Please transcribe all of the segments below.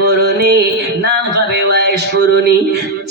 করুনি, নাম হবে ওয়াইস করুনি,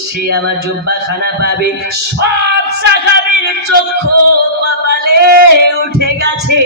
সে আমার জুব্বাখানা পাবে। সব সাহাবীর চক্ষু কপালে উঠে গেছে,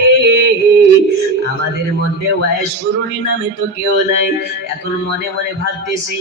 আমাদের মধ্যে ওয়াইস করুনি নামে তো কেউ নাই। এখন মনে মনে ভাবতেছি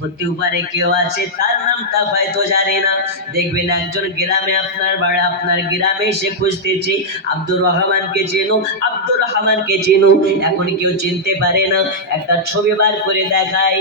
হতে পারে কেউ আছে, তার নামটা হয়তো জানে না। দেখবেন একজন গ্রামে আপনার গ্রামে এসে খুঁজতেছে, আব্দুর রহমানকে চেনো, আব্দুর রহমানকে চেনো, এখন কেউ চিনতে পারে না। একটা ছবি বার করে দেখাই,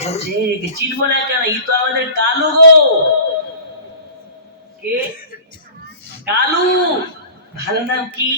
বলছে চিনবো না কেন, ই তো আমাদের কালু গো। কে? কালু। ভালো নাম কি?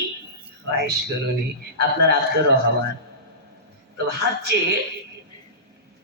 ওয়াইস করুনি, আপনার আব্দুর রহমান। তো ভাবছে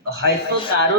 হয়তো কারো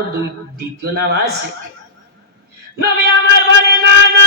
দ্বিতীয় নাম আছে। নবী আমার বলে না না,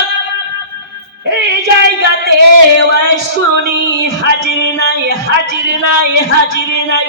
এই জায়গাতে ওয়াইস করুনি হাজির নাই, হাজির নাই, হাজির নাই।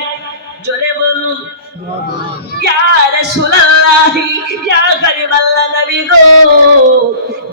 জোরে বলুন ইয়া রাসূলুল্লাহ, ইয়া হাবিবাল্লাহ, নবী গো,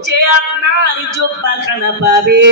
যে আপনার জুব্বাখানা পাবে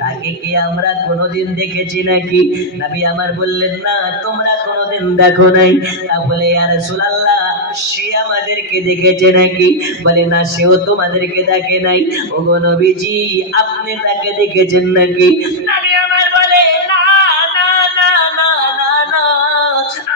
তাকে কি আমরা কোনোদিন দেখেছি নাকি? নবী আমার বললেন না, তোমরা কোনোদিন দেখো নাই। বলে ইয়া রাসূলুল্লাহ, সে আমাদেরকে দেখেছে নাকি? বলে না, সেও তোমাদেরকে দেখে নাই। ওগো নবীজি, আপনি তাকে দেখেছেন নাকি? নবী আমার বলে না না না না না না,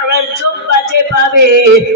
আমার জুব্বা যে পাবে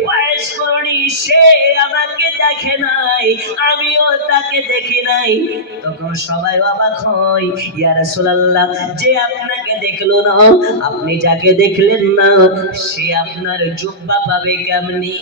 ওয়াইস করুনি, সে আমাকে দেখে নাই, আমিও তাকে দেখি নাই। তখন সবাই অবাক হয়, ইয়া রাসূলুল্লাহ, যে আপনাকে দেখলো না, আপনি যাকে দেখলেন না, সে আপনার জুব্বা পাবে কেমনি?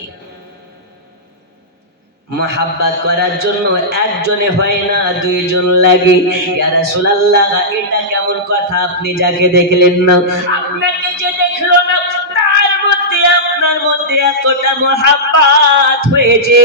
মোহাব্বত করার জন্য একজনে হয় না, দুইজন লাগে। ইয়া রাসূলুল্লাহ, এটা কেমন কথা? আপনি যাকে দেখলেন না, আপনাকে যে দেখলো না, তার মধ্যে আপনার মধ্যে এতটা মোহাব্বত হয়েছে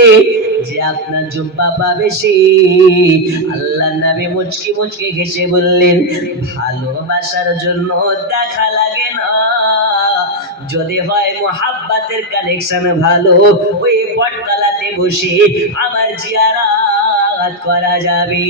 যে আপনার জুব্বা পাবে সে। আল্লাহর নবী মুচকি মুচকি হেসে বললেন, ভালোবাসার জন্য দেখা লাগে না, যদি হয় মোহাব্বতের কানেকশন ভালো, ওই বটতলাতে বসে আমার জিয়ারত করা যাবে।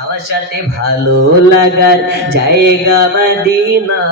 আমার সাথে ভালো লাগার জায়গা মদিনা,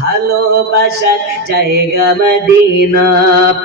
ভালোবাসার জায়গা মদিনা।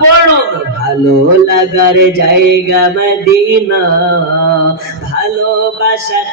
পড়ুন, ভালো লাগার জায়গা মদিনা, ভালোবাসার,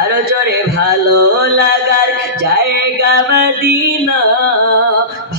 আরো জোরে, ভালো লাগার জায়গা মদিনা,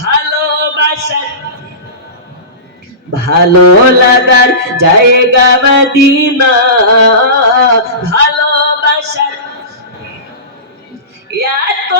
ভালোবাসার, ভালো লাগার জায়গা মদিনা, ভালোবাসার। এত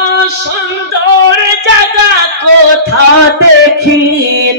সুন্দর জায়গা কোথাও দেখি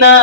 না,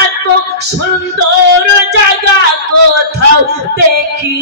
এত সুন্দর জায়গা কোথাও দেখি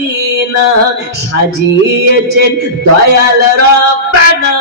না, সাজিয়েছেন দয়াল রব্বানা,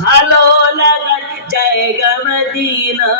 ভালো লাগার জায়গা মদিনা,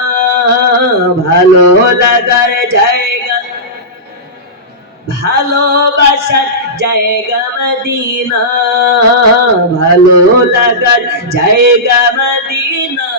ভালো লাগার জায়গা, ভালোবাসার জায়গা মদিনা, ভালো লাগার জায়গা মদিনা,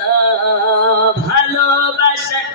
ভালোবাসার,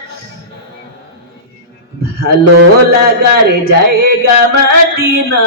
ভালো লাগার জায়গা মদিনা,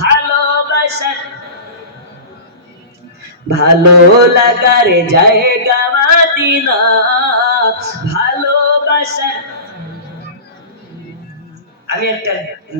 ভালোবাসার, ভালো লাগার জায়গা মদিনা, ভালোবাসার। আমি একটা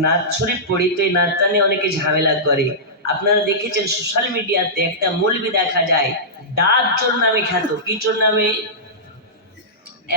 নাচ শরীফ পড়ি, তো এই নাচটা নিয়ে অনেকে ঝামেলা করে। আপনারা দেখেছেন সোশ্যাল মিডিয়াতে একটা মৌলবি দেখা যায় ডাক চোর নামে খ্যাত। কি চোর নামে?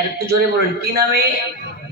একটু জোরে বলুন, কি নামে?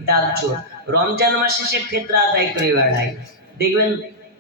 ডাক চোর। রমজান মাসে সে ফিতরা আদায় করে বেড়ায়। দেখবেন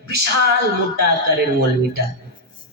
বিশাল মোটা আকারের মৌলবিটা,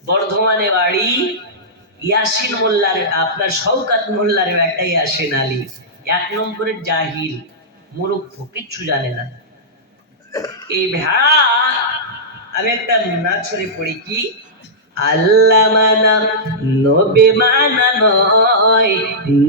বর্ধমানে বাড়ি, ইয়াসিন মোল্লার, আপনার শওকাত মোল্লার একটা ইয়াসিন আলী, 1 নম্বরের জাহিল, মূর্খ, কিচ্ছু জানে না। এই ভেড়া, আমি একটা নাচ শরীফ পড়ি, কি? আল্লাহ মানা নবী মানা নয়,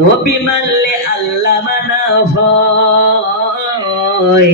নবী মানলে আল্লাহ মানা হয়,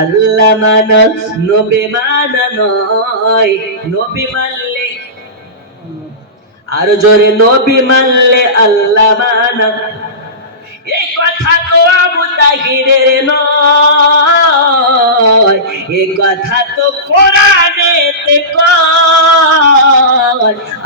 আল্লাহ মানা নবী মানা নয়, নবী মানলে, আরো জোরে, নবী মানলে আল্লাহ মানা। এই কথা তো আবু তাহিরের নয়, এই কথা তো কোরআনেতে কয়।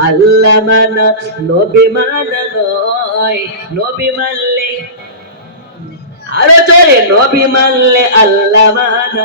আল্লাহ মানা নবী মানা নয়, নবী মানলে আরো জোরে নবী মানলে আল্লাহ মানা,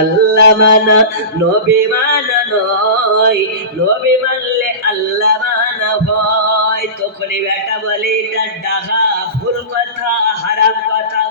আল্লাহ মানা নবী মানা নয়, নবী মানলে আল্লাহ মানা হয়। তখন বেটা বলে এটা ডাহা, ভুল কথা, হারাম কথা,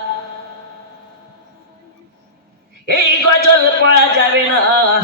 এই গজল পড়া যাবে না,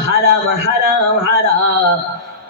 হারাম হারাম হারাম।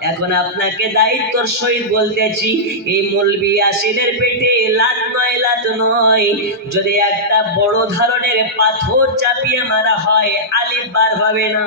এখন আপনাকে দায়িত্বর সহিত বলতেছি, এই মৌলবি ইয়াসিনের পেটে লাত নয়, লাত নয়, যদি একটা বড় ধরনের পাথর চাপিয়ে মারা হয় আলিফ বার হবে না।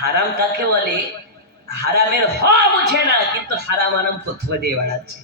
হারাম কাকে বলে? হারামের হ বুঝে না, কিন্তু হারাম হারাম ফতোয়া দিয়ে বেড়াচ্ছে।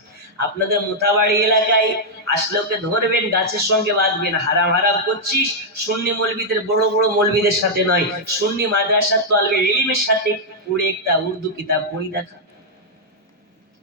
আপনাদের মোতাবাড়ি এলাকায় আসলেওকে ধরবেন, গাছের সঙ্গে বাঁধবেন, হারাম হারাম করছিস, সুন্নি মৌলবীদের, বড় বড় মৌলবীদের সাথে নয়, সুন্নি মাদ্রাসার তলবে ইলমের সাথে পড়ে একটা উর্দু কিতাব পড়ি দেখা,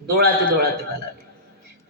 দৌড়াতে দৌড়াতে পালাবে।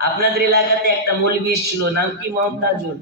আপনাদের এলাকাতে একটা মৌলবী ছিল, নাম কি মমতাজুল,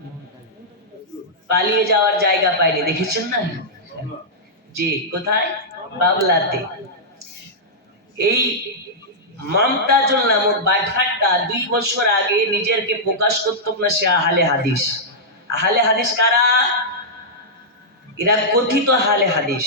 পালিয়ে যাওয়ার জায়গা পায়নি, দেখেছেন না? জি, কোথায়? বাবলাতে। এই মমতাজুল নামক বাটখাটটা 2 বছর আগে নিজেরকে প্রকাশ করত না, সে আহলে হাদিস। আহলে হাদিস কারা? এরা কথিত আহলে হাদিস।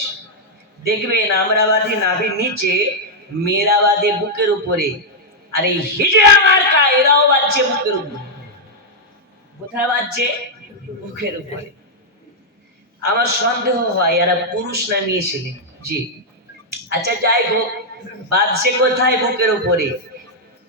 দেখবেন আমরাবাদী নাভির নিচে, মেরাবাদে বুকের উপরে, আর এই হিজড়া মার্কা এরাও বাজছে বুকের উপরে। কোথায় বাজছে? বুকের উপরে। আমার সন্দেহ হয় এরা পুরুষ না মেয়ে ছিলেন। জি, আচ্ছা যাই হোক, বাজছে কোথায়? বুকের উপরে।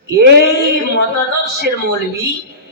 এই মতাদর্শের মৌলবী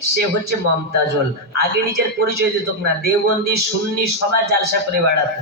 সে হচ্ছে মমতাজুল। আগে নিজের পরিচয় দিত না, দেওবন্দি সুন্নি সবার জালসা করে বেড়াতো।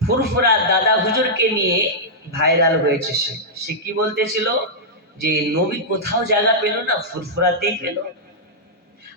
ফুরফুরা দাদা হুজুরকে নিয়ে ভাইরাল হয়েছে। সে কি বলতেছিল যে নবী কোথাও জায়গা পেল না, ফুরফুরাতেই পেল।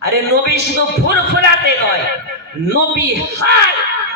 আরে নবী শুধু ফুরফুরাতে নয়, নবী হার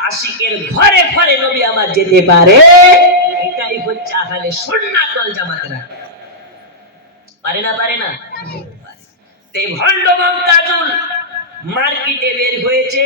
আশিকের ঘরে ঘরে নবী আমার যেতে পারে। এটাই হচ্ছে আহলে সুন্নাত ওয়াল জামাতের। পারে না? পারে না? এই ভণ্ড মমতাজুল মার্কেটে বের হয়েছে।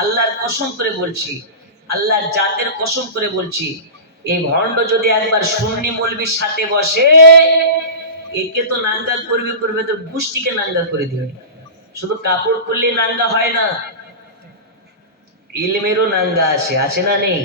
আল্লাহর কসম করে বলছি, আল্লাহর জাতের কসম করে বলছি, এই ভণ্ড যদি একবার সুন্নি মৌলবীর সাথে বসে, একে তো নাঙ্গা করবে করবে, তো গোষ্ঠীকে নাঙ্গা করে দিবে। শুধু কাপড় খুললে নাঙ্গা হয় না, ইলমেরও নাঙ্গা আছে। আছে না? নেই?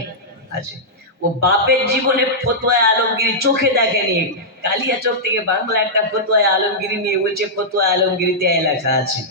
আছে। ও বাপের জীবনে ফতোয়া আলমগিরি চোখে দেখেনি, কালিয়াচক থেকে বাংলা একটা ফতোয়া আলমগিরি নিয়ে বলছে ফতোয়া আলমগিরিতে লেখা আছে।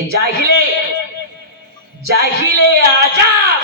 এ জাহিলে জাহিলে আজাম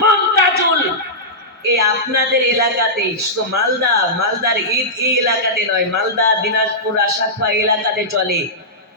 মমতাজুল এই আপনাদের এলাকাতে, শুধু মালদার ঈদ এই এলাকাতে নয়, মালদা, দিনাজপুর, আশাখা এলাকাতে চলে।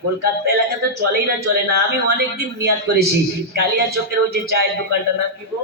কলকাতা এলাকাতে চলেই না, চলে না। আমি অনেকদিন নিয়াত করেছি, কালিয়াচকের ওই যে চায়ের দোকানটা, নাম কি গো?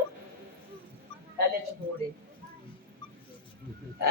কালিয়াচক মোড়ে।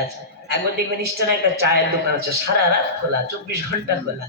আচ্ছা, একবার দেখবেন স্টেশনে একটা চায়ের দোকান আছে, সারা রাত খোলা, 24 ঘন্টা খোলা,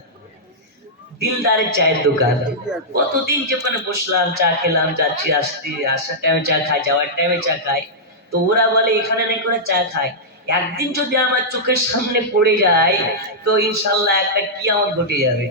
দিলদারের চায়ের দোকান। কতদিন যেখানে বসলাম, চা খেলাম, যাচ্ছি আসছি, আসার টাইমে চা খাই, যাওয়ার টাইমে চা খাই। তো ওরা বলে এখানে নাকি করে চা খায়। একদিন যদি আমার চোখের সামনে পড়ে যায়, তো ইনশাল্লাহ একটা কিয়ামত ঘটে যাবে।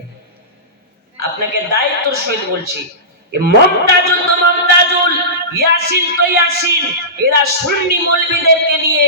আপনাকে দায়িত্বর সহিত বলছি, মমতাজুল তো মমতাজুল, ইয়াসিন তো ইয়াসিন, এরা সুন্নি মৌলবীদেরকে নিয়ে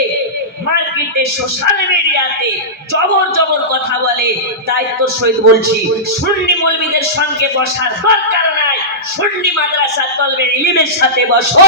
মার্কেটে, সোশ্যাল মিডিয়াতে জবর জবর কথা বলে। দায়িত্বর সহিত বলছি, সুন্নি মৌলবীদের সঙ্গে বসার দরকার নাই, সুন্নি মাদ্রাসার তলবে ইলমের সাথে বসো।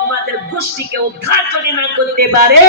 তোমাদের গোষ্ঠীকে উদ্ধার যদি না করতে পারে,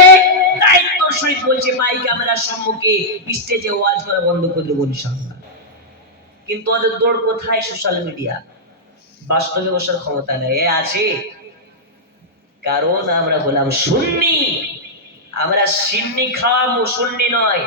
দায়িত্বর সহিত বলছে, মাই ক্যামেরার সম্মুখে স্টেজে ওয়াজ করা বন্ধ করে দেবো ইনশাআল্লাহ। কিন্তু ওদের দৌড় কোথায়? Social media. বাস্তবে বসার ক্ষমতা নেই। এ আছে, কারণ আমরা বললাম সুন্নি, আমরা সিন্নি খাওয়া সুন্নি নয়,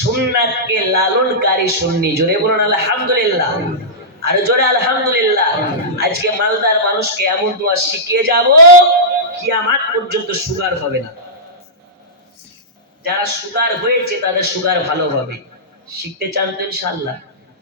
সুন্নাতকে লালনকারী সুন্নি। জোরে বলুন আলহামদুলিল্লাহ, আর জোরে আলহামদুলিল্লাহ। আজকে মালদার মানুষকে এমন দোয়া শিখিয়ে যাব, কিয়ামত পর্যন্ত সুগার হবে না। যারা সুগার হয়েছে তাদের সুগার ভালো হবে। শিখতে চান তো ইনশাআল্লাহ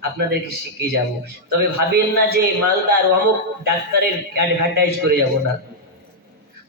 আপনাদেরকে শিখিয়ে যাব। তবে ভাবেন না যে মালদার অমুক ডাক্তারের অ্যাডভার্টাইজ করে যাব না,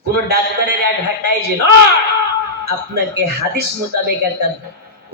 কোন ডাক্তারের অ্যাডভার্টাইজ নয়। আপনাকে হাদিস মোতাবেক একটা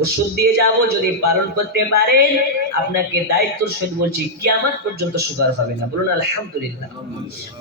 ওষুধ দিয়ে যাব, যদি পালন করতে পারেন, আপনাকে দায়িত্বর সহিত বলছি কিয়ামত পর্যন্ত সুগার হবে না। বলুন আলহামদুলিল্লাহ।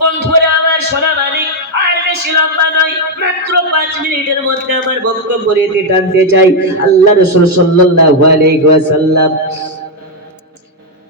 বন্ধুরা আমার, সোনা মানিক আর বেশি লম্বা নয়, মাত্র 5 মিনিটের মধ্যে আমার বক্তব্য রেতে টানতে চাই। আল্লাহ রাসূল সাল্লাল্লাহু আলাইহি ওয়াসাল্লাম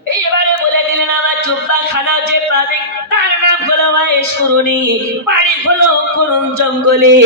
এইবারে বলে দিলেন, আমার জুব্বা খানা যে পাবে তার নাম হলো ওয়াইস কুরুনি, বাড়ি হলো করুন জঙ্গলে।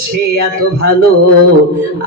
সে এত ভালো,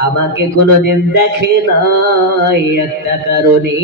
আমাকে কোনোদিন দেখে নাই একটা কারণে,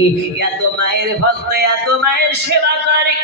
এত মায়ের ভক্ত, এত মায়ের সেবা করে,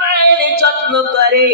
মায়ের যত্ন করে।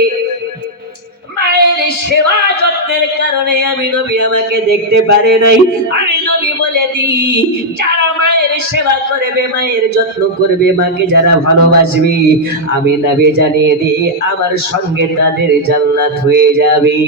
মায়ের সেবা যত্নের কারণে আমি নবী আমাকে দেখতে পারে নাই। আমি নবী বলে দিই, যারা মায়ের সেবা করবে, মায়ের যত্ন করবে, মাকে যারা ভালোবাসবে, আমি নবী জানিয়ে দিই আমার সঙ্গে তাদের জান্নাত হয়ে যাবে।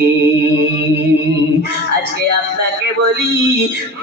আজকে আপনাকে বলি,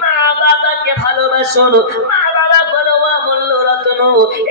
মা বাবাকে ভালোবাসুন। মা বাবা কোনো অমূল্য রত্ন।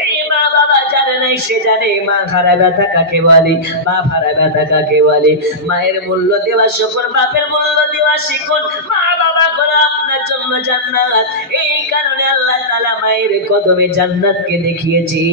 এই মা বাবা জানে নাই, সে জানে মা হারা ব্যথা কাকে বলে, বাপ হারা ব্যথা কাকে বলে। মায়ের মূল্য দেওয়া শিখুন, বাপের মূল্য দেওয়া শিখুন। মা বাবা করে আপনার জন্য জান্নাত। এই কারণে আল্লাহ তাআলা মায়ের কদমে জান্নাতকে দেখিয়েছে।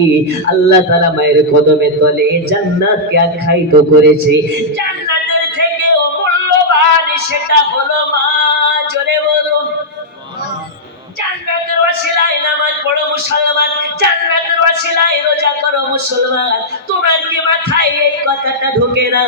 আল্লাহ তাআলা মায়ের কদমে তলে জান্নাতকে আখ্যায়িত করেছে। জান্নাতের থেকেও মূল্যবান সেটা হলো মা। জোরে বলুন। জান্নাতের ওয়াসিলায় নামাজ পড়ো মুসলমান, জান্নাতের ওয়াসিলায় রোজা করো মুসলমান। তোমার কি মাথায় এই কথাটা ঢোকে না?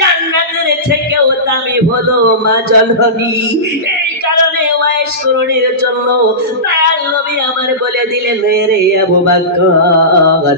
জান্নাতের থেকেও দামি হলো মা জননী। এই কারণে ওয়াইস করণের জন্য দয়াল নবী আমার বলে দিলেন, রে আবু বকর,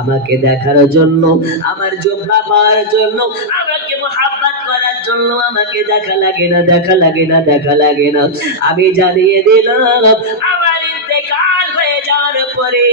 আমাকে দেখার জন্য, আমার জুব্বা পাওয়ার জন্য, আমাকে মুহাব্বত করার জন্য আমাকে দেখা লাগে না, দেখা লাগে না, দেখা লাগে না। আমি জানিয়ে দিলাম, আমার ইন্তেকাল হয়ে যাওয়ার পরে,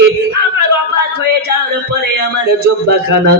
আমার ওফাত হয়ে যাওয়ার পরে আমার জুব্বাখানা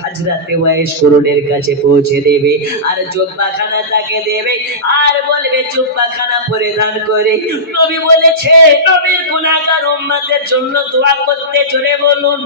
হযরতে ওয়াইস করুনের কাছে পৌঁছে দেবে, আর জুব্বাখানা তাকে দেবে, আর বলবে জুব্বাখানা পরিধান করে। নবী বলেছে, নবীর গুনাহগার উম্মতের জন্য দোয়া করতে। জোরে বলুন।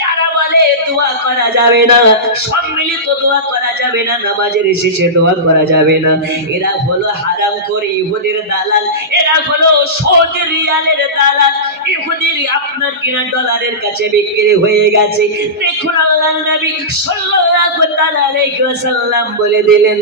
যারা বলে দোয়া করা যাবে না, সম্মিলিত দোয়া করা যাবে না, নামাজের শেষে দোয়া করা যাবে না, এরা হলো হারাম করে ইহুদির দালাল, এরা হলো সৌদি রিয়ালের দালাল। ইহুদির আপনার কিনা ডলারের কাছে বিক্রি হয়ে গেছে। দেখুন আল্লাহর নবী সাল্লাল্লাহু তাআলা আলাইহি ওয়াসাল্লাম বলে দিলেন,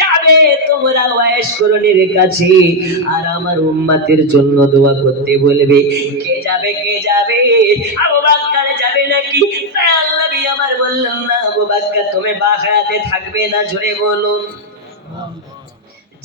যাবে তোমরা ওয়াইস করণের কাছে, আর আমার উম্মতের জন্য দোয়া করতে বলবে। কে যাবে, কে যাবে? আবু বকর যাবে নাকি? আল্লাহ নবী আমার বললেন, না আবু বকর তুমি বাহায়াতে থাকবে না। জোরে বলুন।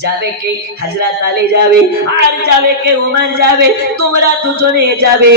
যাবে কে? হযরত আলী যাবে, আর যাবে কে? ওমর যাবে। তোমরা দুজনে যাবে,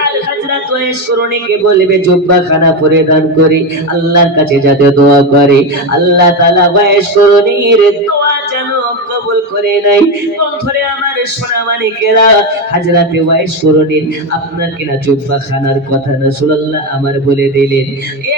আর হযরত ওয়াইস করণীকে বলবে জুব্বাখানা পরিধান করে আল্লাহর কাছে যাতে দোয়া করে, আল্লাহ তাআলা ওয়াইস করণীর দোয়া যেন কবুল করে নাই। বন্ধুরে আমার সোনা মানিকেরা, হযরতে ওয়াইস করণীর আপনার কিনা জুব্বাখানার কথা রাসূলুল্লাহ আমার বলে দিলেন।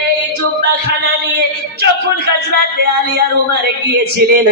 এই জুব্বাখানা নিয়ে যখন হযরতে আলী আর ওমর গিয়েছিলেন,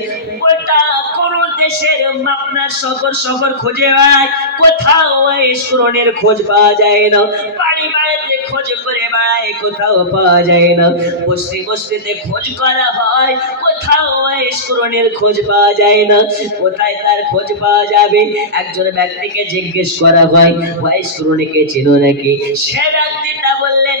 গোটা কোন দেশের আপনার শহর শহর খুঁজে বেড়ায়, কোথাও ওয়াইস করণের খোঁজ পাওয়া যায় না। বাড়ি বাড়িতে খোঁজ করে বেড়ায়, কোথাও পাওয়া যায় না। বস্তি বস্তিতে খোঁজ করা হয়, কোথাও ওয়াইস করণের খোঁজ পাওয়া যায় না। কোথায় তার খোঁজ পাওয়া যাবে? একজন ব্যক্তিকে জিজ্ঞেস করা হয়, ওয়াইস করণীকে চেনো নাকি? সে ব্যক্তিটা বললেন,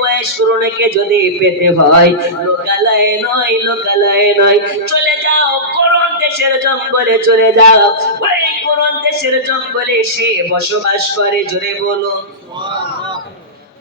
ওয়াইস করণীকে যদি পেতে হয় লোকালয়ে নয়, লোকালয়ে নয়, চলে যাও কোরআন দেশের জঙ্গলে চলে যাও। ওই কোরআন দেশের জঙ্গলে সে বসবাস করে। জোরে বলো।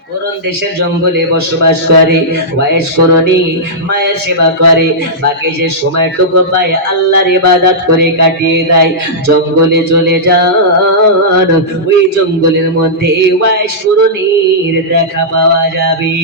কোরআন দেশের জঙ্গলে বসবাস করে, ওয়াইস করণী মায়ের সেবা করে, বাকি যে সময়টুকু পায় আল্লাহর ইবাদত করে কাটিয়ে দেয়। জঙ্গলে চলে যান, ওই জঙ্গলের মধ্যে ওয়াইস করণীর দেখা পাওয়া যাবে।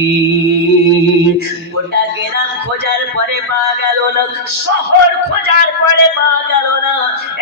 গোটা গ্রাম খোঁজার পরে পাওয়া গেল না, শহর খোঁজার পরে পাওয়া গেল না।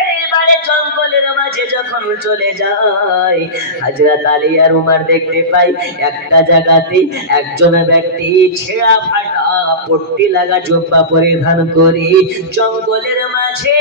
এইবারে জঙ্গলের মাঝে যখন চলে যায়, হযরত আলী আর ওমর দেখতে পাই একটা জায়গাতে একজন ব্যক্তি ছেঁড়া ফাটা পট্টি লাগা জুব্বা পরিধান করে জঙ্গলের মাঝে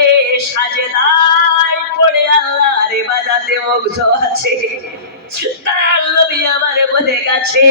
সাজেদায় পড়ে আল্লাহর ইবাদতে মগ্ন আছে। তার নবী আমারে বলে গেছে,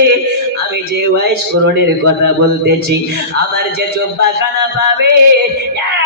আমি যে ওয়াইস করণের কথা বলতেছি, আমার যে জুব্বাখানা পাবে,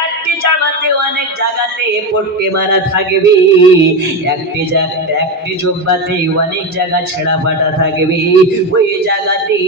একটি জামাতে অনেক জায়গাতে পট্টি মারা থাকবে, একটি জুব্বাতে অনেক জায়গা ছেঁড়া ফাটা থাকবে, ওই জায়গাতে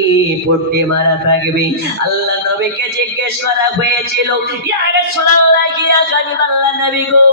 পট্টি মারা থাকবে। আল্লাহ নবীকে জিজ্ঞেস করা হয়েছিল, ইয়া রাসূলুল্লাহ, ইয়া হাবিবাল্লাহ নবী গো,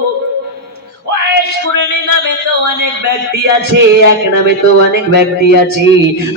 ওয়াইশ কুরনি নামে তো অনেক ব্যক্তি আছে, এক নামে তো অনেক ব্যক্তি আছে,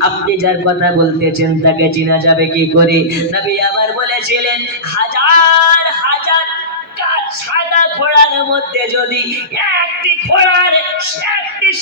আপনি যার কথা বলতেছেন তাকে চেনা যাবে কি করে? নবী আবার বলেছিলেন, হাজার হাজার সাদা ঘোড়ার মধ্যে যদি একটি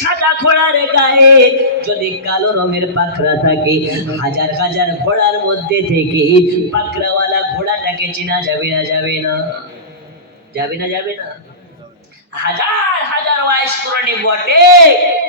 সাদা ঘোড়ার গায়ে যদি কালো রঙের পাখরা থাকে, হাজার হাজার ঘোড়ার মধ্যে থেকে পাখরাওয়ালা ঘোড়াটাকে চেনা যাবে না? যাবে না? যাবে না? যাবে না? হাজার হাজার ওয়াইশ কুরনি বটে,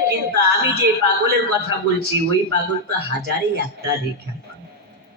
কিন্তু আমি যে পাগলের কথা বলছি ওই পাগল তো হাজারই একটা দেখা,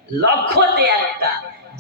লক্ষতে একটা।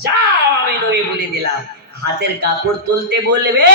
যাও, আমি নবী বলে দিলাম, হাতের কাপড় তুলতে বলবে,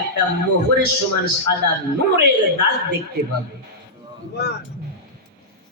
একটা মোহরের সমান সাদা নূরের দাগ দেখতে পাবে।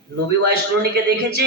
নবী ওয়াইশ কুরনিকে দেখেছে?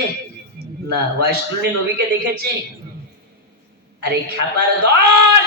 না। ওয়াইশ কুরনি নবীকে দেখেছে? আরে খাপার দল,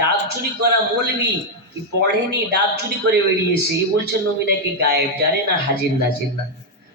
ডাব চুরি করা মৌলবি কি পড়েনি, ডাব চুরি করে বেরিয়েছে, এই বলছে নবী নাকি গায়েব, জানে না, হাজির নাজির না।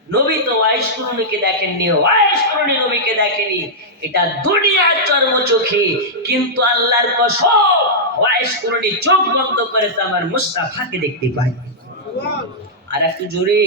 নবী তো ওয়াইশ কুরনিকে দেখেননি, ওয়াইশ কুরনি নবীকে দেখেনি, এটা দুনিয়ার চর্ম চোখে, কিন্তু আল্লাহর কসম ওয়াইশ কুরনি চোখ বন্ধ করে তো আমার মুস্তাফাকে দেখতে পায়। আর একটু জোরে,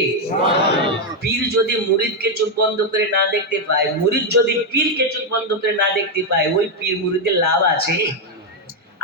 পীর যদি মুরিদকে চোখ বন্ধ করে না দেখতে পায়, মুরিদ যদি পীরকে চোখ বন্ধ করে না দেখতে পায়, ওই পীর মুরিদের লাভ আছে?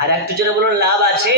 আর একটু জোরে বলুন, লাভ আছে?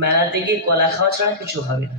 মেলাতে গিয়ে কলা খাওয়া ছাড়া কিছু হবে না।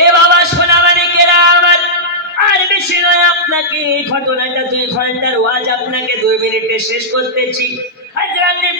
এ বাবা সোনা মানিকেরা আমার, আর বেশি নয়, আপনাকে ঘটনাটা 2 ঘন্টার ওয়াজ আপনাকে 2 মিনিটে শেষ করতেছি। হযরতে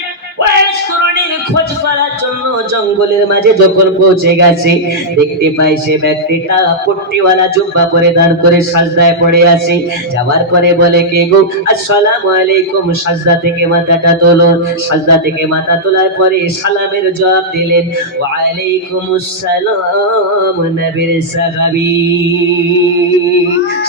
ওয়াইশ কুরনির খোঁজ করার জন্য জঙ্গলের মাঝে যখন পৌঁছে গেছে, দেখতে পাই সে ব্যক্তিটা পট্টিওয়ালা জুব্বা পরিধান করে সাজদায় পড়ে আছে। যাওয়ার পরে বলে, কে গো? আসসালামু আলাইকুম। সাজদা থেকে মাথাটা তোলুন। সাজদা থেকে মাথা তোলার পরে সালামের জবাব দিলেন, ওয়া আলাইকুমুস সালাম। নবীর সাহাবী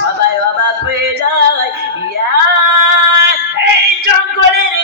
সবাই অবাক হয়ে যায়, ইয়া এই জঙ্গলের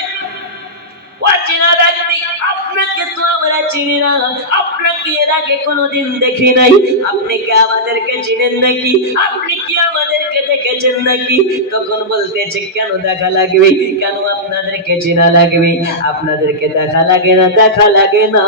অচেনা ব্যক্তি, আপনাকে তো আমরা চিনি না, আপনাকে এর আগে কোনোদিন দেখি নাই, আপনি কি আমাদেরকে চিনেন নাকি? আপনি কি আমাদেরকে দেখেছেন নাকি? তখন বলতেছে, কেন দেখা লাগবে, কেন আপনাদেরকে চেনা লাগবে? আপনাদেরকে দেখা লাগে না, দেখা লাগে না।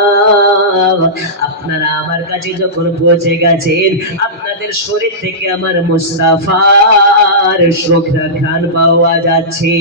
আপনারা আমার কাছে যখন পৌঁছে গেছেন, আপনাদের শরীর থেকে আমার মুস্তাফার সুঘ্রাণ পাওয়া যাচ্ছে।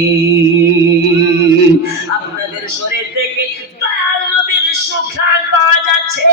আপনাদের শরীর থেকে দয়াল নবীর সুঘ্রাণ পাওয়া যাচ্ছে।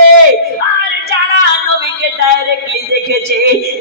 আর যারা নবীকে ডাইরেক্টলি দেখেছে,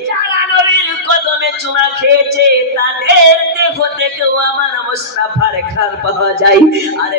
যারা নবীর কদমে চুমা খেয়েছে, তাদের দেহ থেকেও আমার মুস্তাফার ঘ্রাণ পাওয়া যায়। আর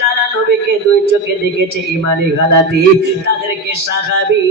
যারা নবীকে 2 চোখে দেখেছে ইমানি গালাতে, তাদেরকে সাহাবী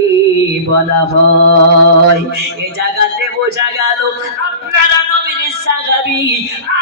বলা হয়। এই জায়গাতে বোঝা গেল আপনারা নবীর সাহাবী,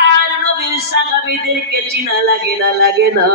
আর নবীর সাহাবীদেরকে চিনা লাগে না? লাগে না?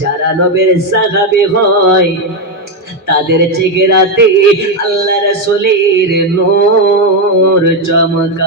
যারা নবীর সাহাবী হয়, তাদের চেহারাতে আল্লাহ রাসূলের নূর চমকায়।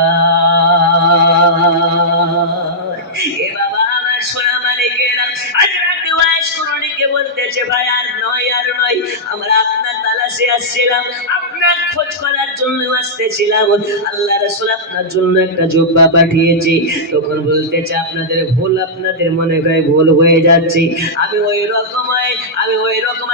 এ বাবা আমার সোনা মালিকেরা, হযরতে ওয়াইশ কুরনিকে বলতেছে, ভাই আর নয়, আর নয়, আমরা আপনার তালাশে আসছিলাম, আপনার খোঁজ করার জন্য আসতেছিলাম। আল্লাহ রাসূল আপনার জন্য একটা জুব্বা পাঠিয়েছে। তখন বলতেছে, আপনাদের ভুল, আপনাদের মনে হয় ভুল হয়ে যাচ্ছে, আমি ওই রকম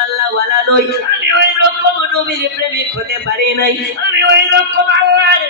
আল্লাহ ওয়ালা নই, আমি ওই রকম নবীর প্রেমিক হতে পারি নাই, আমি ওই রকম আল্লাহর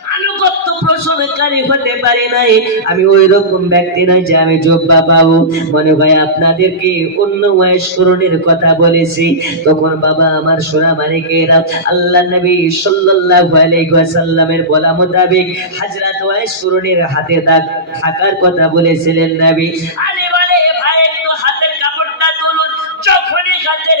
আনুগত্য পোষণকারী হতে পারি নাই, আমি ওই রকম ব্যক্তি নই যে আমি জুব্বা পাবো। মনে হয় আপনাদেরকে অন্য ওয়াইশ কুরনির কথা বলেছি। তখন বাবা আমার সোনা মানিকেরা, আল্লাহ নবী সাল্লাল্লাহু আলাইহি ওয়াসাল্লামের বলা মোতাবেক হযরত ওয়াইশ কুরনির হাতে দাগ থাকার কথা বলেছিলেন নবী। আলী বলে, ভাই একটু হাতের কাপড়টা তুলুন। যখনই হাতের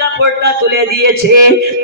কাপড়টা তুলে দিয়েছে,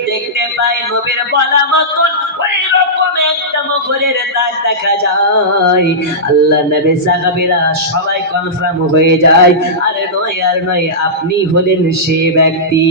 দেখতে পাই নবীর বলা মতন ওই রকম একটা মোহরের দাগ দেখা যায়। আল্লাহ নবী সাহাবীরা সবাই কনফার্ম হয়ে যায়, আরে নয়, আর নয়, আপনি হলেন সে ব্যক্তি।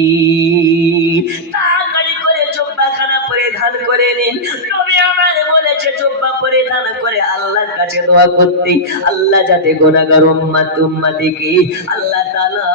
তাড়াতাড়ি করে জুব্বাখানা পরিধান করে নিন। নবী আমার বলেছে, কাছে জুব্বা পরিধান করে আল্লাহর কাছে দোয়া করতে, আল্লাহ যাতে গুনাহগার উম্মতিকে আল্লাহ তাআলা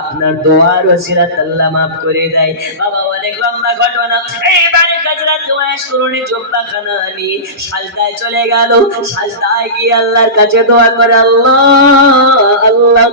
আপনার দোয়ার ওসিলাতে আল্লাহ maaf করে দেয়। বাবা অনেক লম্বা ঘটনা। এইবারে হযরত ওয়াইস করুনি জুব্বা খানা নিয়ে সাজদায় চলে গেল। সাজদায় গিয়ে আল্লাহর কাছে দোয়া করে, আল্লাহ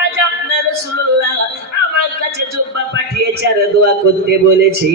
আজ আপনার রাসূলুল্লাহ আমার কাছে জুব্বা পাঠিয়েছে আর দোয়া করতে বলেছি,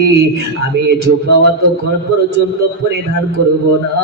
আমি এই জুব্বা অতক্ষণ পর্যন্ত পরিধান করব না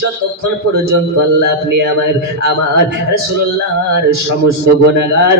যতক্ষণ পর্যন্ত আল্লাহ আপনি আমার রাসূলুল্লাহর সমস্ত গুনাহগার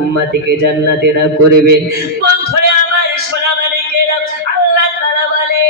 উম্মতিকে জান্নাতে না করবেন। বন্ধুরে আমার সোনা মানিকেরা, আল্লাহ তাআলা বলে,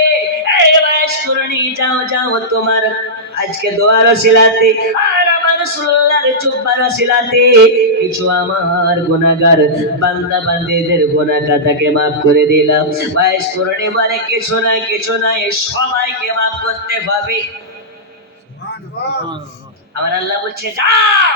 এই ওয়াইস করুনি যাও তোমার আজকে দোয়ার ওসিলাতে আর আমার রাসূলুল্লাহর জুব্বার ওসিলাতে কিছু আমার গুনাহগার বান্দা বান্দীদের গুনাহ খাতাকে maaf করে দিলাম। ওয়াইস করুনি বলে, কিছু নাই সবাইকে maaf করতে হবে। আমার আল্লাহ বলছে যাও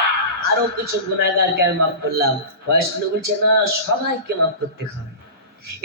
আরো কিছু গুনাহগারকে আমি maaf করলাম। ওয়াইস বলছে না, সবাইকে maaf করতে হবে।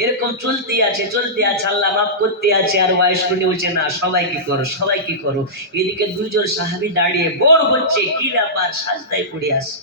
এরকম চলতে আছে আল্লাহ maaf করতে আছে, আর ওয়াইস বলছে না, সবাইকে করো। এদিকে দুইজন সাহাবী দাঁড়িয়ে বোর হচ্ছে, কি ব্যাপার, সাজদায় পড়ে আছে।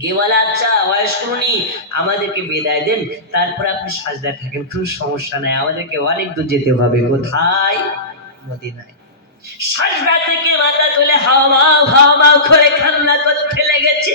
কে বলে, আচ্ছা ওয়াইস করুনি আমাদেরকে বিদায় দেন, তারপর আপনি সাজদায় থাকেন, কোনো সমস্যা নাই, আমাদেরকে অনেক দূর যেতে হবে। কোথায়? মদিনায়। সাজদা থেকে মাথা তুলে হাওয়া করে কান্না করতে লেগেছে।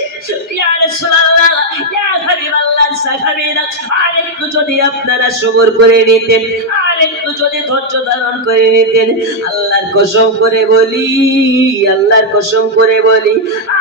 ইয়া রাসূলুল্লাহ, ইয়া হাবিবাল্লাহ, সাহাবীরা আরেকটু যদি আপনারা সবর করে নিতেন, আরেকটু যদি ধৈর্য ধারণ করে নিতেন। আল্লাহর কসম করে বলি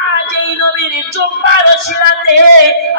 আজ এই নবীর জুব্বার ওসিলাতে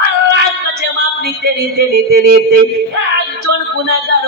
আল্লাহর কাছে মাপ নিতে একজন গুনাহগার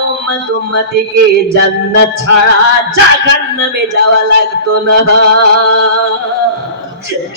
উম্মতিকে জান্নাত ছাড়া জাহান্নামে যাওয়া লাগতো না।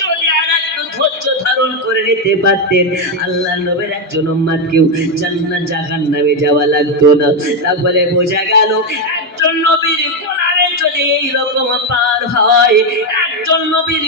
যদি আরেকটু ধৈর্য ধারণ করে নিতে পারতেন, আল্লাহর নবীর একজন উম্মতকেও জান্নাত জাহান্নামে যাওয়া লাগতো না। তাহলে বোঝা গেল, একজন নবীর গোলামের যদি এইরকম পার হয়, একজন নবীর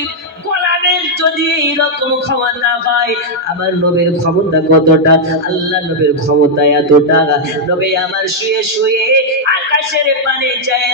গোলামের যদি এইরকম ক্ষমতা হয়, আমার নবীর ক্ষমতা কতটা? আল্লাহ নবীর ক্ষমতা এতটা, নবী আমার শুয়ে আকাশের পানে যায়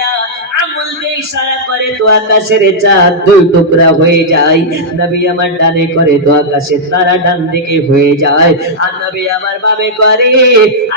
আঙ্গুল দিয়ে ইশারা করে তো আকাশের চাঁদ দুই টুকরা হয়ে যায়। নবী আমার ডানে করে তো আকাশের তারা ডান দিকে হয়ে যায়। আর নবী আমার বামে করে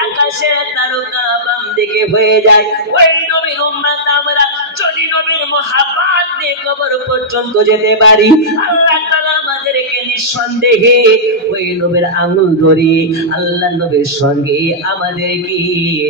আকাশের তারকা বাম দিকে হয়ে যায়। ওই নবীর উম্মত আমরা যদি নবীর মুহাব্বত নিয়ে কবর পর্যন্ত যেতে পারি, আল্লাহ তাআলা আমাদেরকে নিঃসন্দেহে ওই নবীর আঙ্গুল ধরে আল্লাহ নবীর সঙ্গে আমাদেরকে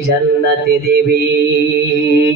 জান্নাতে দেবে।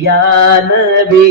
ইয়া নবী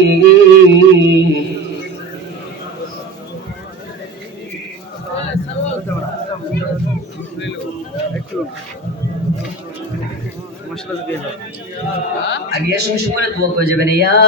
আগে শুনে করে দোয়া করে যাবেন। ইয়া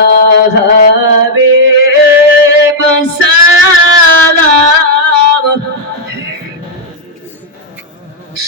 হাবিব সালাম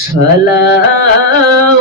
সালাম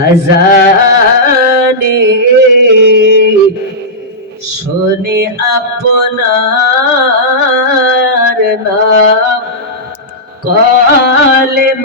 আজানে শুনে আপনার নাম, কলেমায়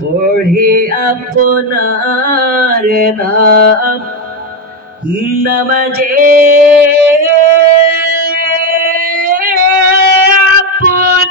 পড়ে আপনার নাম, নামাজে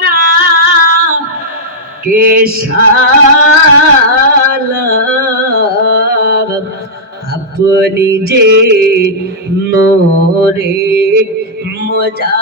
আপনাকে সালাম, আপনি যে নূরে মুজাসসাম।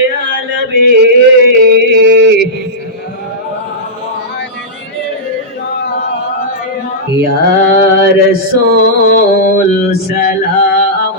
ইয়া নবী ইয়া রাসূল সালাম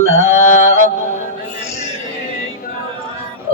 সালাওয়াতুল্লাহ।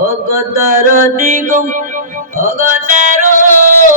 ও গো দরদি গো, ও গো দরদি,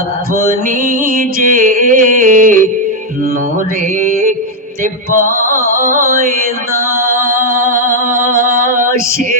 আপনি যে পয়দা সে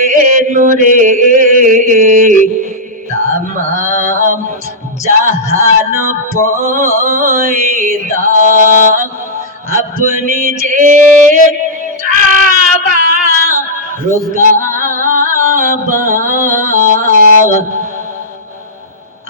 নূরে তামাম জাহান পয়দা अपनी जे काबा रुकाबा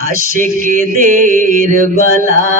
आशिकদের গলা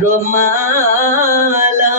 রুমালা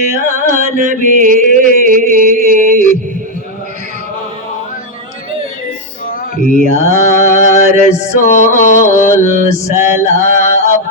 ইয়া নবী ইয়া রাসূল সালাম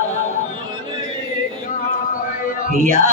ইয়া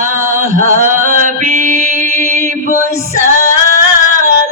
হাবিব সালাম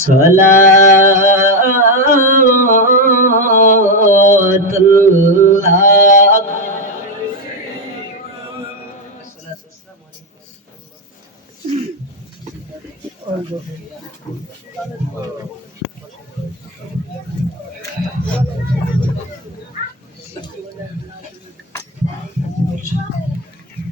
সালাতুল্লাহ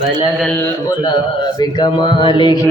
بلغ العلا بكماله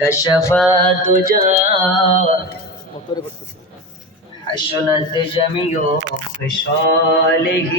كشف الدجى حسنت جميع خصاله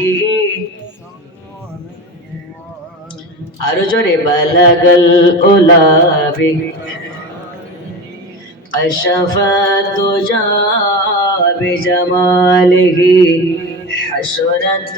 আরো জোরে بلغ العلا كشف الدجى بجماله حسنت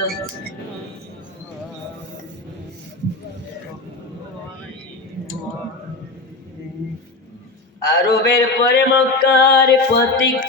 আরবের পরে মক্কার প্রতীক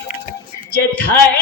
যেথায়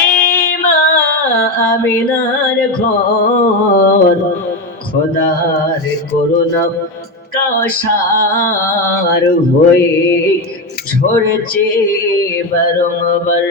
মা আমিনার ঘর খোদার করুণা কাউসার হয়ে ঝরেছে বারংবার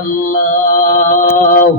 আল্লাহ